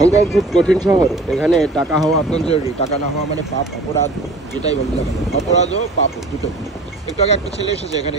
Hong Kong খুব কঠিন শহর, এখানে টাকা হওয়া অত্যন্ত জরুরি। টাকা না হওয়া মানে পাপ, অপরাধ, যেটাই বলি না কেন, অপরাধও পাপও দুটো। একটু আগে একটা ছেলে এসেছে এখানে,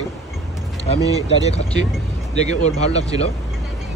আমি দাঁড়িয়ে খাচ্ছি দেখে ওর ভালো লাগছিল।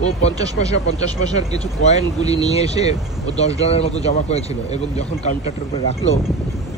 ও 50 পয়সার কিছু কয়েনগুলি নিয়ে এসে ও $10 মতো জমা করেছিল, এবং যখন কাউন্টারটার উপরে রাখলো,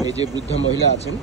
এই যে বৃদ্ধ মহিলা আছেন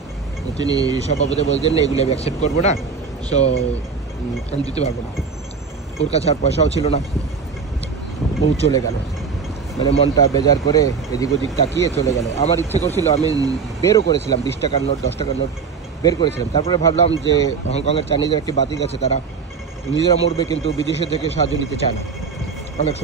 তিনি সভাপতি বলতেন না এগুলি আমি অ্যাকসেপ্ট করবো না, সো আমি দিতে পারবো না। ওর কাছে আর পয়সাও ছিল না, ও চলে গেল, মানে মনটা বেজার করে এদিক ওদিক তাকিয়ে চলে গেল। আমার ইচ্ছে করছিল, আমি বেরও করেছিলাম 20 টাকার নোট 10 টাকার নোট বের করেছিলাম। তারপরে ভাবলাম যে হংকংয়ের চাইনিজের একটি বাতিক আছে, তারা নিজেরা মরবে কিন্তু বিদেশে থেকে সাহায্য নিতে চায় না, অনেক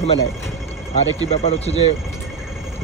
সময় নেয়। আর একটি ব্যাপার হচ্ছে যে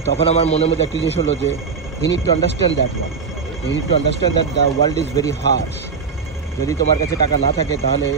তখন আমার মনের মধ্যে একটি জিনিস হলো যে you need to understand that the world is very harsh. যদি তোমার কাছে টাকা না থাকে তাহলে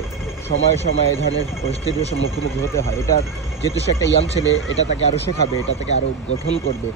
সময়ে সময়ে এই ধরনের পরিস্থিতির মুখোমুখি হতে হয়। এটা যেহেতু সে একটা ইয়াং ছেলে, এটা তাকে আরও শেখাবে, এটা তাকে আরও গঠন করবে।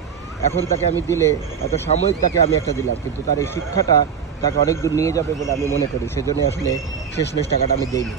এখন তাকে আমি দিলে হয়তো সাময়িক তাকে আমি একটা দিলাম, কিন্তু তার এই শিক্ষাটা তাকে অনেক দূর নিয়ে যাবে বলে আমি মনে করি। সেজন্য আসলে শেষমেশ টাকাটা আমি দিইনি।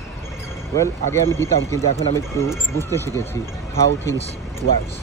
আগে আমি দিতাম, কিন্তু এখন আমি একটু বুঝতে শিখেছি হাউ থিংস ওয়ার্কস।